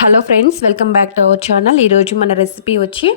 Hello friends, welcome back to our channel. ఈరోజు మన recipe వచ్చి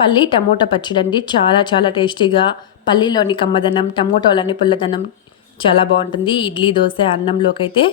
పల్లి టమోటా పచ్చడి అండి. చాలా టేస్టీగా పల్లీలోని కమ్మదనం, టమోటాలోని పుల్లదనం చాలా బాగుంటుంది. ఇడ్లీ, దోశ, అన్నంలోకి అయితే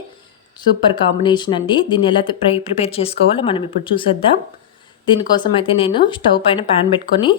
సూపర్ కాంబినేషన్ అండి. దీన్ని ఎలా ప్రిపేర్ చేసుకోవాలో మనం ఇప్పుడు చూసేద్దాం. దీనికోసం అయితే నేను స్టవ్ పైన ప్యాన్ పెట్టుకొని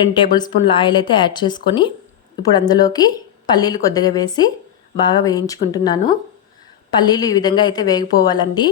2 టేబుల్ స్పూన్ల ఆయిల్ అయితే యాడ్ చేసుకొని ఇప్పుడు అందులోకి పల్లీలు కొద్దిగా వేసి బాగా వేయించుకుంటున్నాను. పల్లీలు ఈ విధంగా అయితే వేగిపోవాలండి.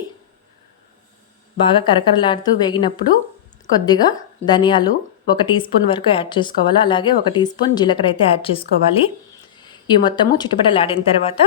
బాగా కరకరలాడుతూ వేగినప్పుడు కొద్దిగా ధనియాలు 1 టీ స్పూన్ వరకు యాడ్ చేసుకోవాలి. అలాగే 1 టీ స్పూన్ జీలకర్ర అయితే యాడ్ చేసుకోవాలి. ఈ మొత్తము చిటపటలాడిన తర్వాత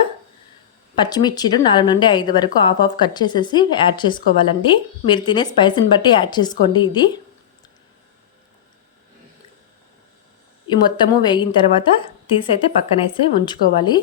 పచ్చిమిర్చిలు 4 నుండి 5 వరకు హాఫ్ కట్ చేసేసి యాడ్ చేసుకోవాలండి. మీరు తినే స్పైసీని బట్టి యాడ్ చేసుకోండి. ఈ మొత్తము వేగిన తర్వాత తీసైతే పక్కనేసి ఉంచుకోవాలి.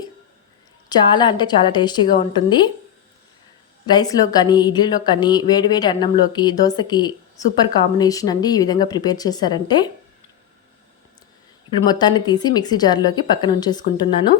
చాలా టేస్టీగా ఉంటుంది. రైస్లో కానీ, ఇడ్లీలో కానీ, వేడివేడి అన్నంలోకి, దోశకి సూపర్ కాంబినేషన్ అండి. ఈ విధంగా ప్రిపేర్ చేశారంటే ఇప్పుడు మొత్తాన్ని తీసి మిక్సీ జార్లోకి పక్కన ఉంచేసుకుంటున్నాను.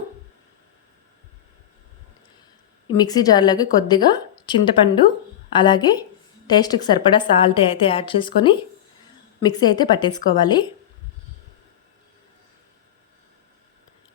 ఈ మిక్సీ జార్లోకి కొద్దిగా చింతపండు, అలాగే టేస్ట్కి సరిపడా సాల్ట్ అయితే యాడ్ చేసుకొని మిక్సీ అయితే పట్టేసుకోవాలి.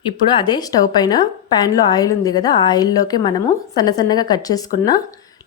ఇప్పుడు అదే స్టవ్ పైన ప్యాన్లో ఆయిల్ ఉంది కదా, ఆ ఆయిల్లోకి మనము సన్నగా కట్ చేసుకున్న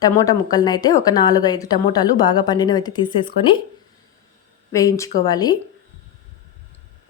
టమోటా ముక్కలను అయితే ఒక 4-5 టమోటాలు బాగా పండినవి అయితే తీసేసుకొని వేయించుకోవాలి.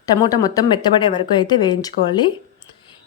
టమోటా మొత్తం మెత్తబడే వరకు అయితే వేయించుకోవాలి.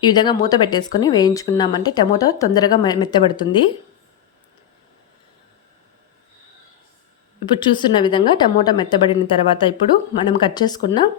ఈ విధంగా మూత పెట్టేసుకొని వేయించుకున్నామంటే టమోటా తొందరగా మెత్తబడుతుంది. ఇప్పుడు చూస్తున్న విధంగా టమోటా మెత్తబడిన తర్వాత ఇప్పుడు మనం కట్ చేసుకున్న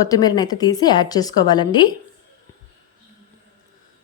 కొత్తిమీరని అయితే తీసి యాడ్ చేసుకోవాలండి.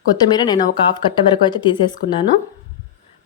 కొత్తిమీర నేను ఒక హాఫ్ కట్ట వరకు అయితే తీసేసుకున్నాను.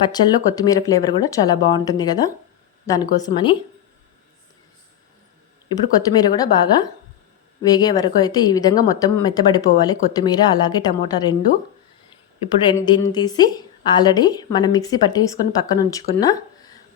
పచ్చళ్ళలో కొత్తిమీర ఫ్లేవర్ కూడా చాలా బాగుంటుంది కదా, దానికోసమని. ఇప్పుడు కొత్తిమీర కూడా బాగా వేగే వరకు అయితే ఈ విధంగా మొత్తం మెత్తబడిపోవాలి కొత్తిమీర, అలాగే టమోటా 2. ఇప్పుడు దీన్ని తీసి ఆల్రెడీ మనం మిక్సీ పట్టేసుకొని పక్కన ఉంచుకున్న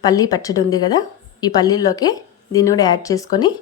పల్లీ పచ్చడి ఉంది కదా, ఈ పల్లీల్లోకి దీన్ని కూడా యాడ్ చేసుకొని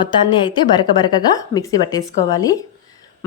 మొత్తాన్ని అయితే బరకగా మిక్సీ పట్టేసుకోవాలి.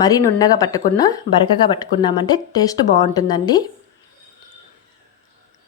మరీ నున్నగా పట్టుకున్నా, బరకగా పట్టుకున్నామంటే టేస్ట్ బాగుంటుందండి.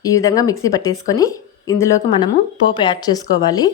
ఈ విధంగా మిక్సీ పట్టేసుకొని ఇందులోకి మనము పోపు యాడ్ చేసుకోవాలి.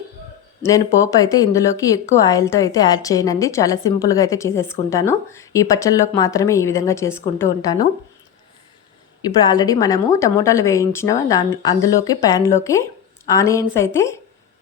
నేను పోపు అయితే ఇందులోకి ఎక్కువ ఆయిల్తో అయితే యాడ్ చేయనండి. చాలా సింపుల్గా అయితే చేసేసుకుంటాను. ఈ పచ్చళ్ళలోకి మాత్రమే ఈ విధంగా చేసుకుంటూ ఉంటాను. ఇప్పుడు ఆల్రెడీ మనము టమోటాలు వేయించిన అందులోకి ప్యాన్లోకి ఆనియన్స్ అయితే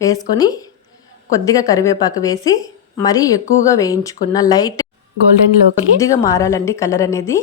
వేసుకొని కొద్దిగా కరివేపాకు వేసి మరీ ఎక్కువగా వేయించుకున్న లైట్ గోల్డెన్లో కొద్దిగా మారాలండి కలర్ అనేది.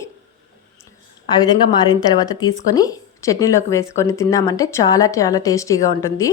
ఆ విధంగా మారిన తర్వాత తీసుకొని చట్నీలోకి వేసుకొని తిన్నామంటే చాలా టేస్టీగా ఉంటుంది.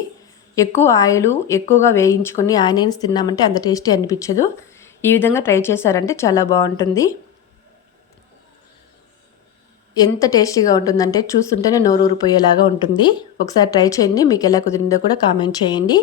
ఎక్కువ ఆయిల్ ఎక్కువగా వేయించుకొని ఆనియన్స్ తిన్నామంటే అంత టేస్టీ అనిపించదు. ఈ విధంగా ట్రై చేశారంటే చాలా బాగుంటుంది. ఎంత టేస్టీగా ఉంటుందంటే చూస్తుంటేనే నోరూరిపోయేలాగా ఉంటుంది. ఒకసారి ట్రై చేయండి. మీకు ఎలా కుదిరిందో కూడా కామెంట్ చేయండి.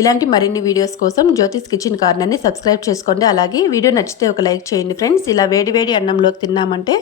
ఇలాంటి మరిన్ని వీడియోస్ కోసం జ్యోతిస్ కిచెన్ కార్నర్ని సబ్స్క్రైబ్ చేసుకోండి. అలాగే వీడియో నచ్చితే ఒక లైక్ చేయండి ఫ్రెండ్స్. ఇలా వేడి అన్నంలోకి తిన్నామంటే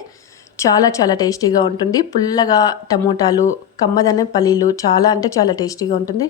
చాలా టేస్టీగా ఉంటుంది. పుల్లగా టమోటాలు, కమ్మదనం పల్లీలు చాలా టేస్టీగా ఉంటుంది.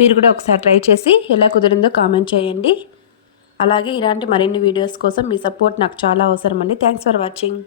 మీరు కూడా ఒకసారి ట్రై చేసి ఎలా కుదిరిందో కామెంట్ చేయండి. అలాగే ఇలాంటి మరిన్ని వీడియోస్ కోసం మీ సపోర్ట్ నాకు చాలా అవసరం అండి. Thanks for watching.